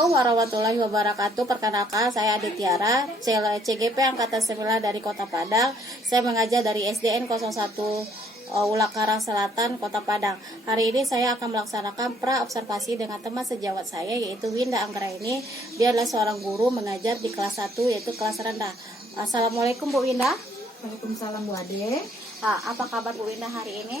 Assalamualaikum warahmatullahi wabarakatuh. Perkenalkan, saya Aditiara, CGP Angkatan 9 dari Kota Padang. Saya mengajar dari SDN 01 Ulakarang Selatan, Kota Padang. Hari ini saya akan melaksanakan pra-observasi dengan teman sejawat saya, yaitu Winda Anggraini. Dia adalah seorang guru mengajar di kelas 1, yaitu kelas rendah. Assalamualaikum Bu Winda. Waalaikumsalam Bu Ade. Apa kabar Bu Winda hari ini?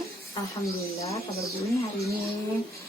Alhamdulillah, kabar Bu ini hari ini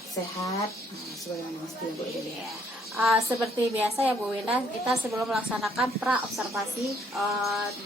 sehat, sebagaimana mestinya Bu Ade. Seperti biasa ya Bu Winda, kita sebelum melaksanakan pra-observasi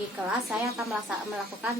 di kelas, saya akan melakukan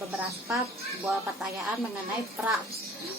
beberapa pertanyaan mengenai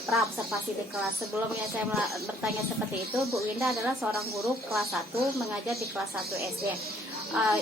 pra-observasi di kelas. Sebelumnya saya bertanya seperti itu, Bu Winda adalah seorang guru kelas 1 mengajar di kelas 1 SD.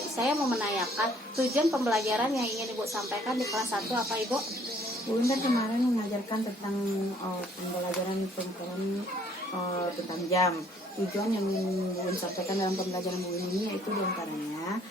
Saya mau menanyakan tujuan pembelajaran yang ingin Ibu sampaikan di kelas 1 apa Ibu? Bu Winda kemarin mengajarkan tentang pembelajaran tentang jam. Tujuan yang Bu Winda sampaikan dalam pembelajaran Bu Winda ini yaitu diantaranya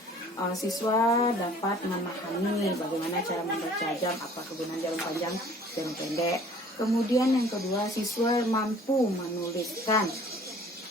siswa dapat memahami bagaimana cara membaca jam, apa kegunaan jarum panjang, jarum pendek. Kemudian yang kedua, siswa mampu menuliskan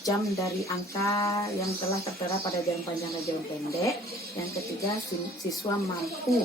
jam dari angka yang telah tertera pada jarum panjang dan jarum pendek. Yang ketiga, siswa mampu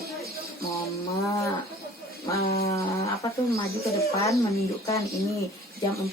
maju ke depan menunjukkan ini jam 4,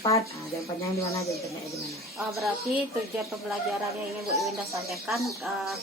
jam panjang di mana, jam pendek di mana. Berarti tujuan pembelajaran yang ingin Bu Winda sampaikan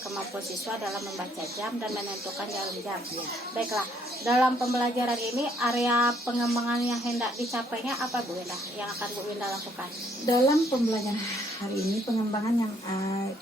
kemampuan siswa dalam membaca jam dan menentukan jarum jam. Ya. Baiklah, dalam pembelajaran ini area pengembangan yang hendak dicapainya apa Bu Winda yang akan Bu Winda lakukan? Dalam pembelajaran hari ini pengembangan yang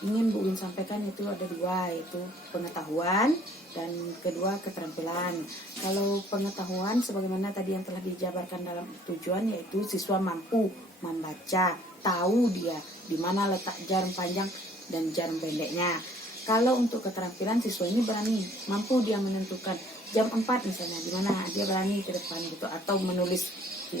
ingin Bu Winda sampaikan itu ada dua, yaitu pengetahuan dan kedua keterampilan. Kalau pengetahuan sebagaimana tadi yang telah dijabarkan dalam tujuan, yaitu siswa mampu membaca, tahu dia di mana letak jarum panjang dan jarum pendeknya. Kalau untuk keterampilan, siswa ini berani, mampu dia menentukan jam 4 misalnya di mana, dia berani ke depan gitu atau menulis di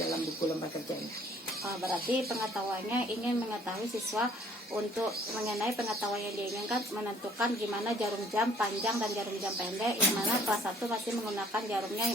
dalam buku lembar kerjanya. Berarti pengetahuannya ingin mengetahui siswa untuk mengenai pengetahuan yang diinginkan, menentukan gimana jarum jam panjang dan jarum jam pendek, yang mana kelas 1 masih menggunakan jarumnya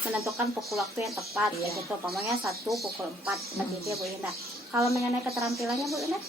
menentukan pukul waktu yang tepat, gitu. Umpamanya 1 pukul 4 begitu ya Bu Winda. Kalau mengenai keterampilannya Bu Winda?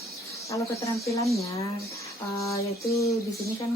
Kalau keterampilannya yaitu di sini kan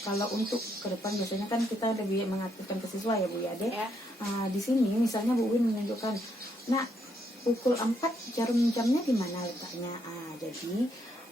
kalau untuk ke depan biasanya kan kita lebih mengaktifkan ke siswa ya Bu Ade. Ya. Di sini misalnya Bu Win menunjukkan, nah pukul 4 jarum jamnya di mana letaknya. Jadi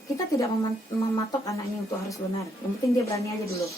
kita tidak mematok anaknya untuk harus benar. Yang penting dia berani aja dulu.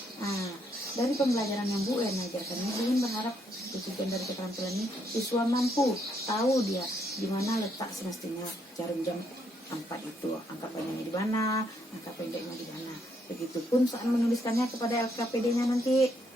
Dari pembelajaran yang Bu Win ajarkan ini, Bu Win berharap tujuan dari keterampilan ini siswa mampu tahu dia di mana letak semestinya jarum jam 4 itu, angka panjangnya di mana, angka pendeknya di mana. Begitupun saat menuliskannya kepada LKPD-nya nanti.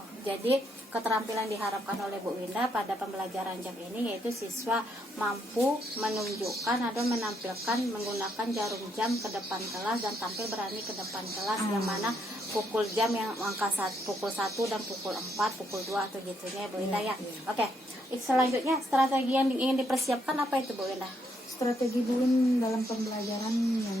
Jadi keterampilan diharapkan oleh Bu Winda pada pembelajaran jam ini yaitu siswa mampu menunjukkan atau menampilkan menggunakan jarum jam ke depan kelas dan tampil berani ke depan kelas, yang mana pukul jam yang angka pukul 1 dan pukul 4, pukul 2 atau gitunya Bu Winda ya. Oke. Selanjutnya strategi yang ingin dipersiapkan apa itu Bu Winda? Strategi Bu Win dalam pembelajaran yang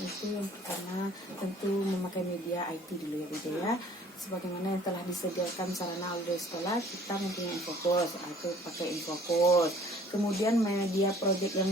itu yang pertama tentu memakai media IT dulu ya Bu ya. Sebagaimana yang telah disediakan sarana audio sekolah, kita mempunyai Infocus atau pakai Infocus. Kemudian media project yang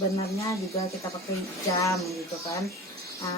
benarnya juga kita pakai jam gitu kan.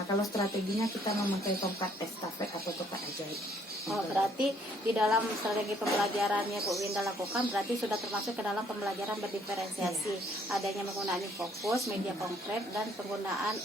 Kalau strateginya kita memakai tongkat estafet atau tongkat ajaib. Berarti di dalam strategi pembelajaran yang Bu Winda lakukan berarti sudah termasuk ke dalam pembelajaran berdiferensiasi. Adanya menggunakan fokus, media konkret, dan penggunaan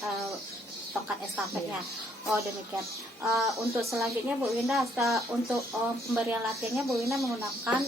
tongkat estafetnya. Demikian. Untuk selanjutnya Bu Winda, untuk pemberian latihannya Bu Winda menggunakan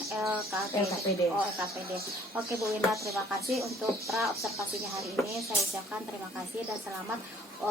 LKPD. LKPD. Oke Bu Winda, terima kasih untuk pra-observasinya hari ini. Saya ucapkan terima kasih dan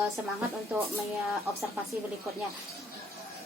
semangat untuk observasi berikutnya.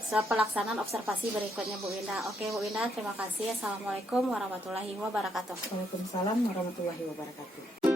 Pelaksanaan observasi berikutnya Bu Winda. Oke Bu Winda, terima kasih. Assalamualaikum warahmatullahi wabarakatuh. Waalaikumsalam warahmatullahi wabarakatuh.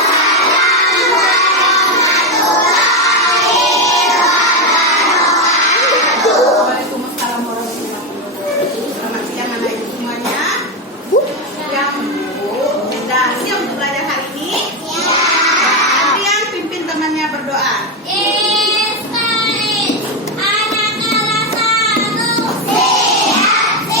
Anak kelas 1 sehat.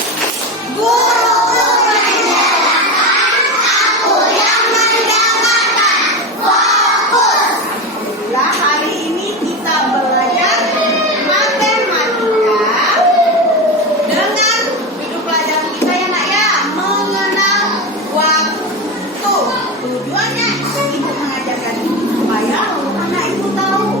Tujuannya ibu mengajarkan ini supaya anak itu tahu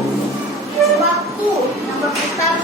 waktu yang berputar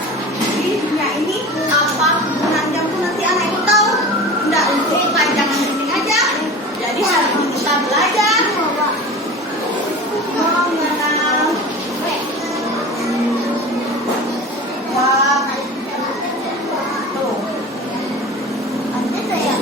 di dunia ini apa penggunaan jam itu nanti anak itu tahu. Tidak untuk panjangan ini aja. Jadi harus kita belajar. Wah, tuh.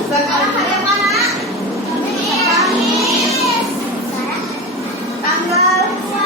Sekarang hari yang mana? Tanggal 22,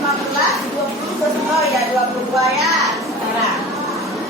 15, 20, oh ya 22 ya sekarang.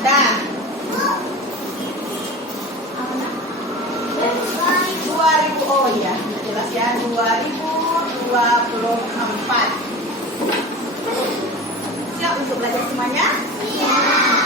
Dan 2000, oh ya jelas ya 2024. Siap untuk belajar semuanya?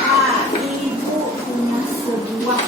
Nah, ibu punya sebuah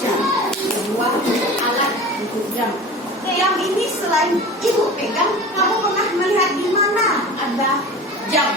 jam, sebuah alat untuk jam. Yang ini selain ibu pegang, kamu pernah melihat di mana ada jam?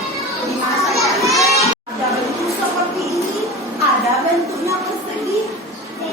Di mana saja? Ada bentuk seperti ini, ada bentuknya persegi,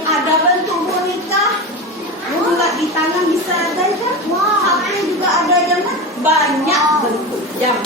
ada bentuk boneka, juga di tangan bisa ada jam, HP juga ada jamnya, banyak bentuk jam.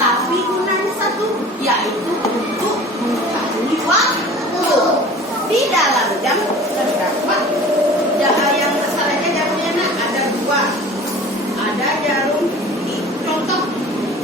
Tapi gunanya satu, yaitu untuk mengetahui waktu. Di dalam jam terdapat yang salahnya jarumnya nak ada dua, ada jarum di contoh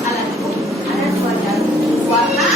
alat itu ada dua jarum. Warna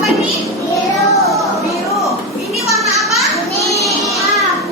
apa ini? Biru. Ini warna apa? Kuning.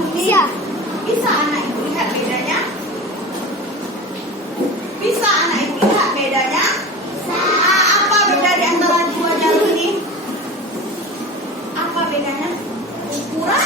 Kuning. Bisa anak ibu lihat bedanya? Bisa anak ibu lihat bedanya? Apa beda di antara dua jarum ini? Apa bedanya? Ukuran?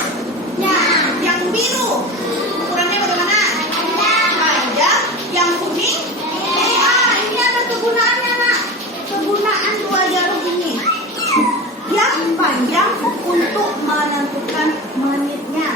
Yang biru ukurannya bagaimana? Panjang. Yang kuning? Ini ada kegunaannya nak. Kegunaan dua jarum ini. Yang panjang untuk menentukan menitnya.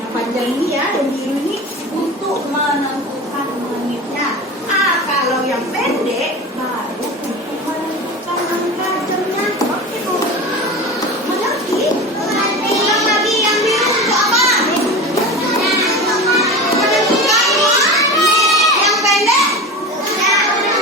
Yang panjang ini ya, yang biru ini untuk menentukan menitnya. Kalau yang pendek baru untuk menentukan angka jamnya. Begitu. Mengerti? Ulang lagi yang biru untuk apa? Menentukan yang pendek?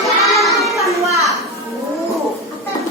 Menentukan waktu.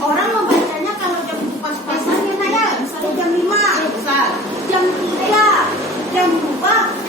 Orang membacanya kalau jam pas-pasan ya nak ya. Misalnya jam 5, misal jam 3, jam 2.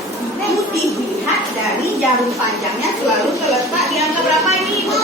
Putih dilihat dari jarum panjangnya selalu terletak di angka berapa ini? 12.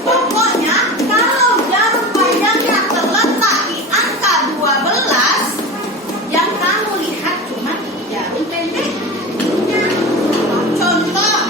Pokoknya kalau jarum panjangnya terletak di angka 12, yang kamu lihat cuma jarum pendeknya. Contoh,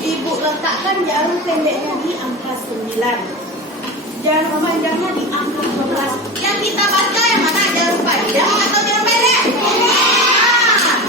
ibu letakkan jarum pendeknya di angka 9. Jarum panjangnya di angka 12. Yang kita baca yang mana, jarum panjang atau jarum pendek?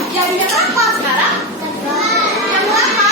Jamnya berapa sekarang? Jam berapa?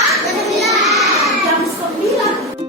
Jam 9.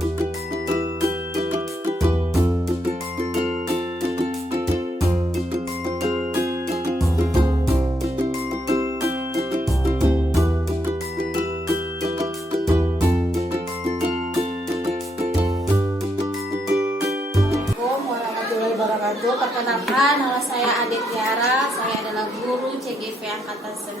wabarakatuh. Perkenalkan, nama saya Ade Tiara. Saya adalah guru CGV Angkatan 9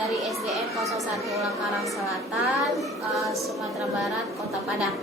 dari SDN 01 Langkarang Selatan, Sumatera Barat, Kota Padang.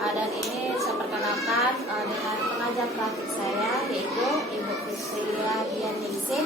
Dan ini saya perkenalkan dengan pengajar praktik saya, yaitu Ibu Priscilia Dianingsih,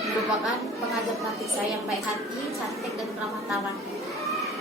merupakan pengajar praktik saya yang baik hati, cantik, dan ramah tamah.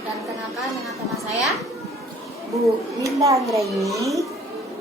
Dan kenalkan dengan teman saya, Bu Winda Anggraini,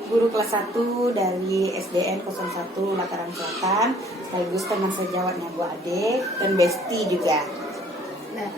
guru kelas 1 dari SDN 01 Langkarang Selatan, sekaligus teman sejawatnya Bu Ade dan Besti juga. nah,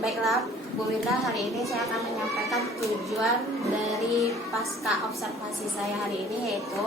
baiklah Bu Winda, hari ini saya akan menyampaikan tujuan dari pasca observasi saya hari ini, yaitu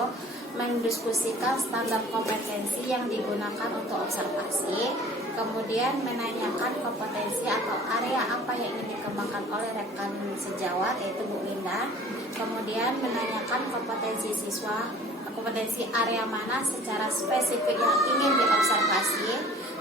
mendiskusikan standar kompetensi yang digunakan untuk observasi, kemudian menanyakan kompetensi atau area apa yang ingin dikembangkan oleh rekan sejawat, yaitu Bu Winda, kemudian menanyakan kompetensi siswa, kompetensi area mana secara spesifik yang ingin diobservasi,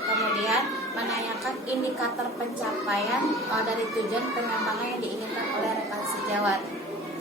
kemudian menanyakan indikator pencapaian dari tujuan pengembangan yang diinginkan oleh rekan sejawat.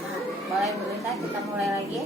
Nah, boleh Bu Winda, kita mulai lagi.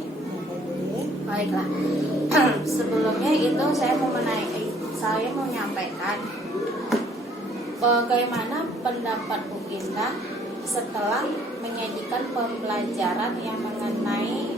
Baiklah. Sebelumnya itu saya mau menyampaikan bagaimana pendapat Bu Winda setelah menyajikan pembelajaran yang mengenai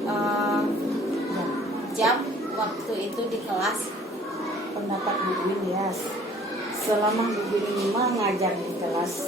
jam waktu itu di kelas. Pendapat Bu Win ya, selama Bu Win mengajar di kelas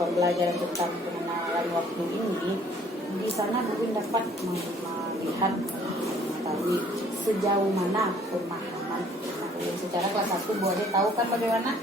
pembelajaran tentang pengenalan waktu ini, di sana Bu Win dapat melihat mengetahui sejauh mana pemahaman. Secara kelas 1 Bu Ade tahu kan bagaimana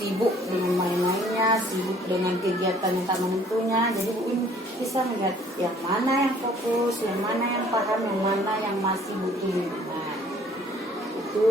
sibuk dengan main-mainnya, sibuk dengan kegiatan yang tak menentunya. Jadi Bu Win bisa melihat yang mana yang fokus, yang mana yang paham, yang mana yang masih butuh bimbingan. Itu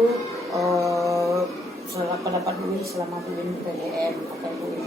pendapat Bu Win selama Bu Win di PDM, apa yang Bu Win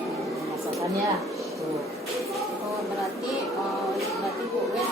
merasakannya. Berarti Bu Win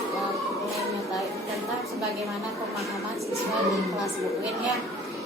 menyatakan tentang sebagaimana pemahaman siswa di kelas Bu Win ya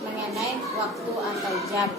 mengenai waktu atau jam.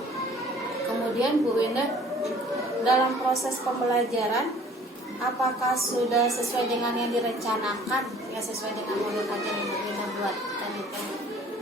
Kemudian Bu Winda, dalam proses pembelajaran apakah sudah sesuai dengan yang direncanakan, ya sesuai dengan modul kajian yang Bu Winda buatkan itu?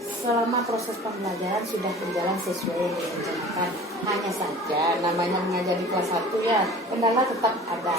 Selama proses pembelajaran sudah berjalan sesuai yang direncanakan. Hanya saja namanya mengajar di kelas 1 ya, kendala tetap ada.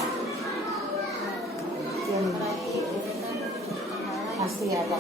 Berarti Bu Winda kendala Pasti ada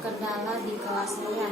kendala di kelasnya.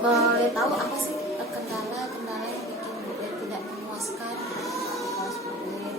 Boleh tahu apa sih kendala yang bikin Bu Win tidak memuaskan di kelas Bu Win?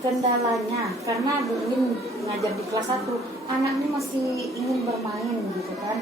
Kendalanya karena Bu Win mengajar di kelas 1, anaknya masih ingin bermain gitu kan.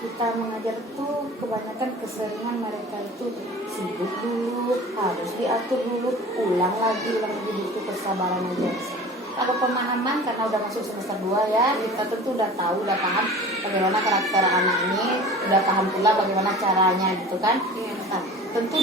Kita mengajar tuh kebanyakan keseringan mereka itu sibuk dulu, harus diatur dulu, ulang lagi butuh kesabaran aja. Kalau pemahaman karena udah masuk semester 2 ya, kita tentu udah tahu, udah paham bagaimana karakter anak ini, udah paham pula bagaimana caranya gitu kan. Nah, tentu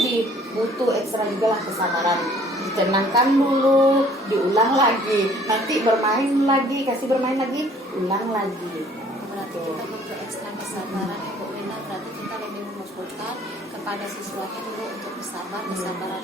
butuh ekstra juga lah kesabaran. Ditenangkan dulu, diulang lagi, nanti bermain lagi, kasih bermain lagi, ulang lagi. Berarti kita butuh ekstra kesabaran ya Bu Winda. Berarti kita lebih memuskulkan kepada siswanya dulu untuk kesabaran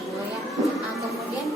dulu ya. Kemudian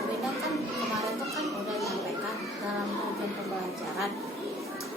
Bu Winda kan kemarin tuh kan udah nyampaikan dalam tujuan pembelajaran.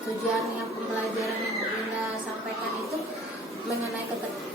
Tujuan yang pembelajaran yang Bu Winda sampaikan itu mengenai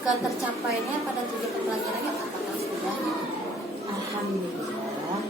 ketercapaiannya pada tujuan pembelajarannya apakah sudah? Alhamdulillah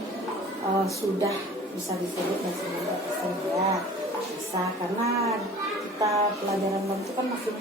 sudah bisa disebut dan 90% ya bisa, karena kita pelajaran itu kan masih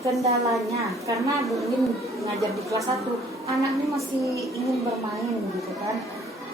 kendalanya karena Bu Win mengajar di kelas 1, anaknya masih ingin bermain gitu kan.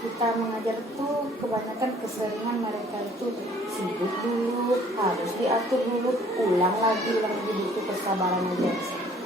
Kita mengajar tuh kebanyakan keseringan mereka itu sibuk dulu, harus diatur dulu, ulang lagi butuh kesabaran aja.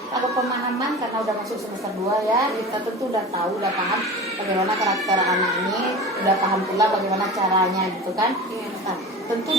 Kalau pemahaman karena udah masuk semester 2 ya, kita tentu udah tahu, udah paham bagaimana karakter anak ini, udah paham pula bagaimana caranya gitu kan. Nah, tentu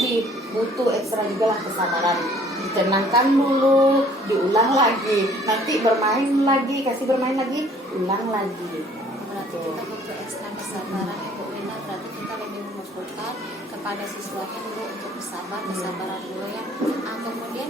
butuh ekstra juga lah kesabaran. Ditenangkan dulu, diulang lagi, nanti bermain lagi, kasih bermain lagi, ulang lagi. Berarti kita butuh ekstra kesabaran ya Bu Winda. Berarti kita lebih memuskulkan kepada siswanya dulu untuk kesabaran dulu ya. Kemudian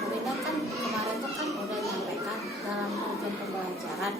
Bu Winda kan kemarin tuh kan udah nyampaikan dalam tujuan pembelajaran.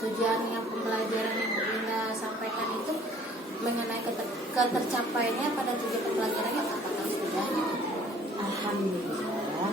Tujuan yang pembelajaran yang Bu Winda sampaikan itu mengenai ketercapaiannya pada tujuan pembelajarannya apakah Alhamdulillah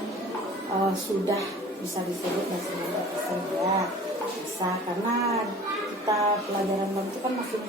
sudah bisa disebut bahasa 100% ya bisa, karena kita pelajaran baru itu kan masih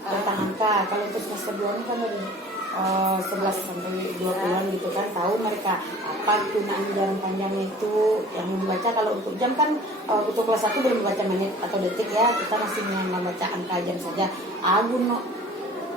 tentang angka. Kalau untuk semester 2 ini kan dari 11 sampai 20-an gitu kan, tahu mereka apa gunaan jarum panjangnya itu yang membaca. Kalau untuk jam kan untuk kelas 1 belum membaca menit atau detik ya, kita masih membaca angka jam saja.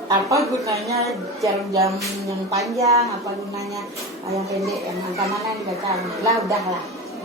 Apa gunanya jarum jam yang panjang, apa gunanya yang pendek, yang angka mana yang dibaca. Alhamdulillah udah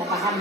paham.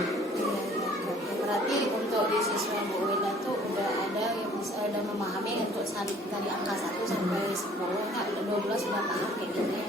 Berarti untuk di siswa Bu Wina tuh udah ada yang bisa udah memahami untuk dari angka 1 sampai 10, nah udah 12 sudah paham kayak gitu ya.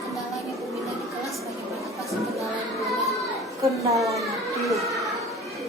Kendalanya Bu Wina di kelas bagaimana, apa sih kendalanya Bu Wina? Kendalanya tuh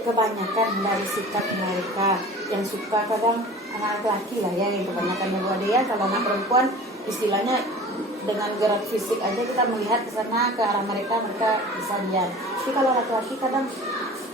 kebanyakan dari sikap mereka yang suka, kadang anak laki lah ya yang kebanyakan yang ada ya. Kalau anak perempuan istilahnya dengan gerak fisik aja kita melihat ke sana ke arah mereka bisa diam. Tapi kalau laki-laki kadang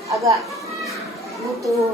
agak butuh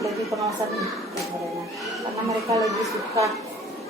lebih pengawasan sebenarnya, karena mereka lebih suka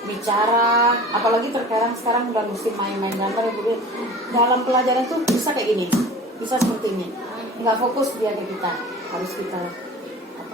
bicara, apalagi terkadang sekarang udah musim main-main gambar ya Bu. Dalam pelajaran tuh bisa kayak gini, bisa seperti ini, nggak fokus dia ke kita, harus kita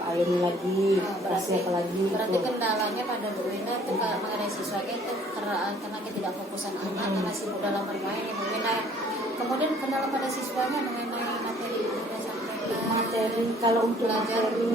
ini lagi, kasih apa lagi. Berarti kendalanya pada Bu Wina itu mengenai siswanya itu karena ketidakfokusan anak masih dalam bermain ya Bu Wina. Kemudian kendala pada siswanya mengenai materi yang sudah sampaikan. Materi kalau untuk materi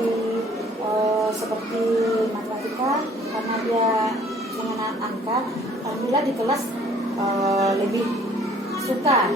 seperti matematika, karena dia mengenal angka, alhamdulillah di kelas lebih suka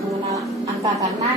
mengenal angka, karena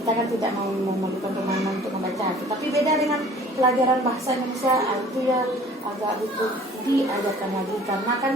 kita kan tidak mau memerlukan pemahaman untuk membaca. Tapi beda dengan pelajaran bahasa Indonesia, itu ya agak butuh diajarkan lagi, karena kan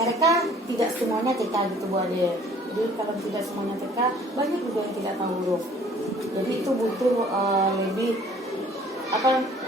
mereka tidak semuanya TK gitu Bu Ade. Jadi kalau tidak semuanya TK, banyak juga yang tidak tahu huruf. Jadi itu butuh lebih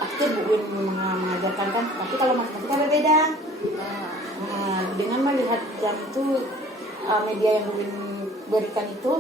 aktif Bu Win mengajarkan kan. Tapi kalau matematika beda. Dengan melihat jam itu media yang Bu Win berikan itu,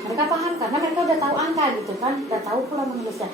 mereka paham karena mereka udah tahu angka gitu kan, udah tahu pula menulisnya.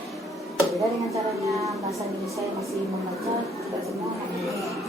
Beda dengan caranya bahasa Indonesia yang masih membaca tidak semua.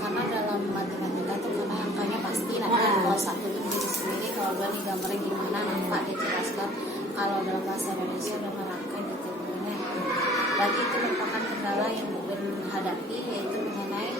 Karena dalam matematika itu karena angkanya pasti nanti kalau satu itu diri sendiri, kalau dua nih gambarnya gimana nampak dijelaskan. Kalau dalam bahasa Indonesia udah merangkai gitu bunyinya. Berarti itu merupakan kendala yang mungkin hadapi, yaitu mengenai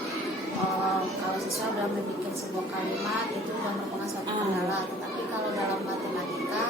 kalau siswa dalam membuat sebuah kalimat itu sudah merupakan suatu kendala. Tetapi kalau dalam matematika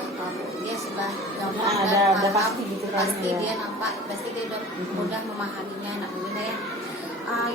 dia sudah gampang dan ada pasti gitu kan, pasti ya. dia nampak, pasti dia udah mudah memahaminya. Nah Bu Wina ya,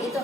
itu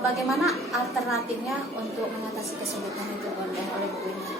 bagaimana alternatifnya untuk mengatasi kesulitan itu oleh Bu Wina?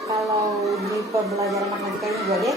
Kalau di pembelajaran matematika ini Bu Ade,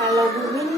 kalau Bu Win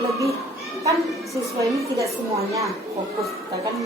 lebih kan siswa ini tidak semuanya fokus, kita kan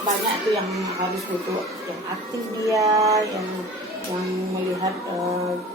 banyak tuh yang harus butuh yang aktif dia, yang melihat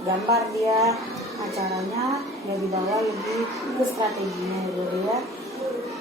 gambar dia. Caranya ya dibawa lebih ke strateginya ya.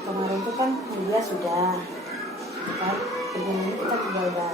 Kemarin itu kan dia sudah kan, ini kita juga udah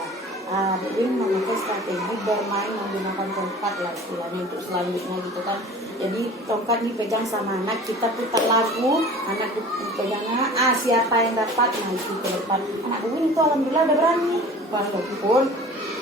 Win memakai strategi bermain menggunakan tongkat lah istilahnya untuk selanjutnya gitu kan. Jadi tongkat dipegang sama anak, kita putar lagu, anak pegangnya, siapa yang dapat, nah itu ke depan. Anak Win itu alhamdulillah udah berani, walaupun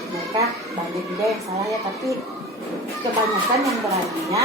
mereka banyak juga yang salah ya, tapi kebanyakan yang beraninya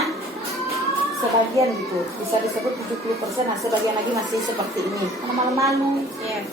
sebagian gitu, bisa disebut 70%, nah sebagian lagi masih seperti ini, malu-malu. Yes.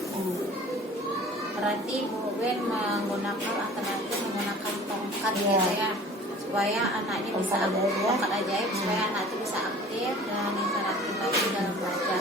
Berarti Bu Win menggunakan alternatif menggunakan tongkat gitu ya, supaya anaknya bisa tongkat ajaib, supaya anak itu bisa aktif dan interaktif lagi dalam belajar.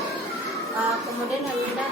Kemudian Bu Wina,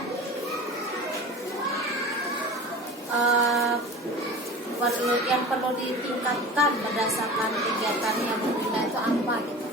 yang perlu ditingkatkan berdasarkan kegiatannya Bu Wina itu apa gitu?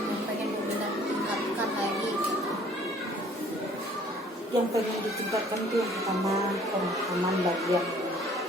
Yang pengen Bu Wina tingkatkan lagi gitu. Yang pengen ditingkatkan itu yang pertama pemahaman bagian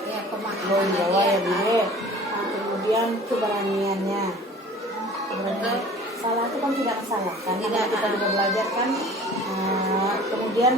Pemahaman Jawa ya Bu. Kemudian keberaniannya. Salah itu kan tidak masalah kan, karena kita juga belajar kan. Kemudian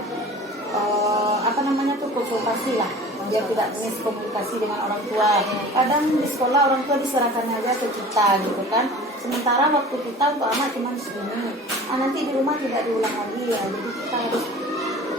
konsultasi lah, dia tidak miskomunikasi dengan orang tua. Kadang di sekolah orang tua diserahkan aja ke kita gitu kan, sementara waktu kita untuk anak cuma segini, nanti di rumah tidak diulang lagi ya. Jadi kita harus,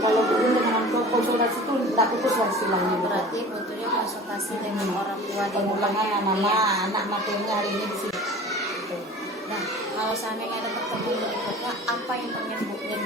kalau dengan orang tua konsultasi itu tidak putus lah istilahnya. Berarti butuhnya konsultasi dengan orang tua di pengulangan rumah. mama Iya. anak materinya hari ini di sini. Gitu. Nah, kalau seandainya ada pertemuan berikutnya, apa yang pengen Bu Win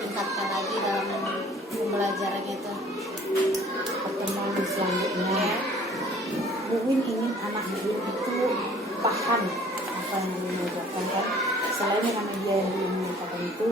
tingkatkan lagi dalam pembelajarannya itu? Pertemuan selanjutnya, Bu Win ingin anak Bu Win itu paham apa yang Bu Win ajarkan kan. Selain dengan media yang Bu Win mengatakan itu,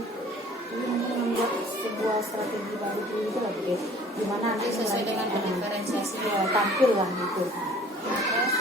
Bu Win ingin membuat sebuah strategi baru itu lagi deh. Gimana nanti Sesuai dengan diferensiasi. ya, tampil lah gitu. Terus,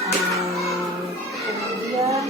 Kemudian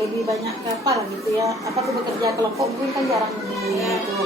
lebih banyak ke apa lah gitu ya, apa tuh bekerja kelompok mungkin kan jarang gitu.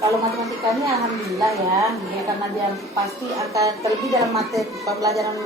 Kalau matematikanya alhamdulillah ya, karena dia pasti akan terlebih dalam materi pembelajaran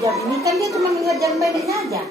jam ini kan dia cuma melihat jam pendeknya aja.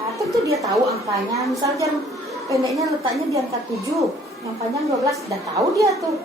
Nah, tentu dia tahu angkanya, misal jam pendeknya letaknya di angka 7, yang panjang 12, udah tahu dia tuh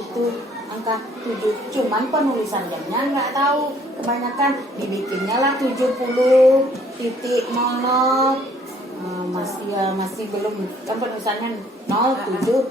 itu angka 7. Cuman penulisan jamnya nggak tahu, kebanyakan dibikinnya lah 70.00. Masih belum kan penulisannya 07.00.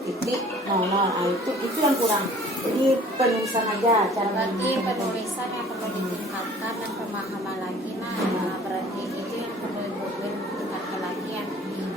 Nah, itu yang kurang. Jadi penulisan aja cara berarti penulisan yang perlu ditingkatkan dan pemahaman lagi. Nah, berarti itu yang perlu Bu Win tingkatkan lagi ya.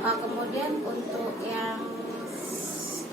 Kemudian untuk yang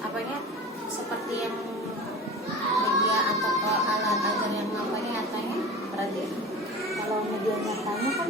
apanya seperti yang media atau alat ajar yang namanya katanya berarti kalau media nyatanya kan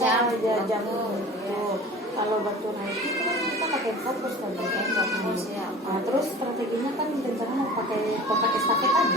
Jam, jam waktu, itu. Kalau batu naik itu kan kita pakai fokus kan fokus ya. Nah, terus strateginya kan rencana mau pakai kotak estafet tadi.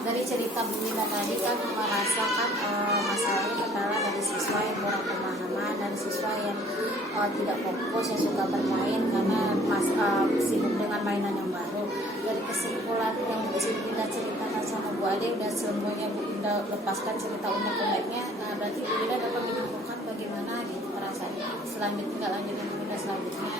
Dari cerita Bu Wina tadi kan merasakan masalahnya kendala dari siswa yang kurang pemahaman dan siswa yang tidak fokus, yang suka bermain karena sibuk dengan mainan yang baru. Dari kesimpulan yang Bu Wina ceritakan sama Bu Ade dan semuanya Bu Wina lepaskan cerita unek-uneknya, nah berarti Bu Wina dapat menyimpulkan bagaimana gitu perasaannya selanjutnya, nggak lanjutin Bu Wina selanjutnya.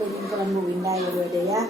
Kesimpulan Bu Winda ya Bu Ade ya,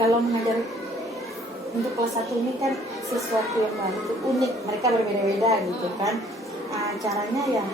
kalau mengajar untuk kelas 1 ini kan sesuatu yang baru itu unik, mereka berbeda-beda gitu kan. Caranya ya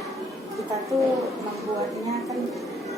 kita tuh membuatnya kan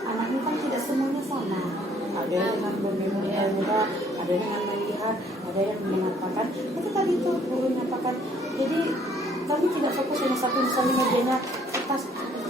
anaknya kan tidak semuanya sama, ada yang dengan bermimpi-mimpi, ada yang dengan melihat, ada yang mengatakan itu tadi itu guru menyatakan. Jadi kami tidak fokus hanya satu, misalnya medianya kertas,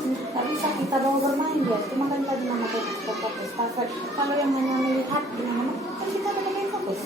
tak bisa kita bawa bermain ya, cuma kan tadi memakai kotak estafet. Kalau yang hanya melihat dengan kan kita ada main fokus.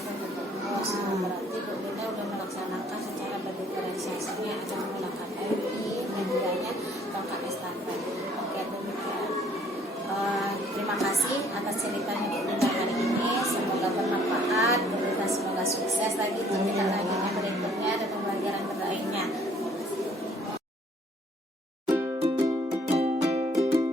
Berarti Bu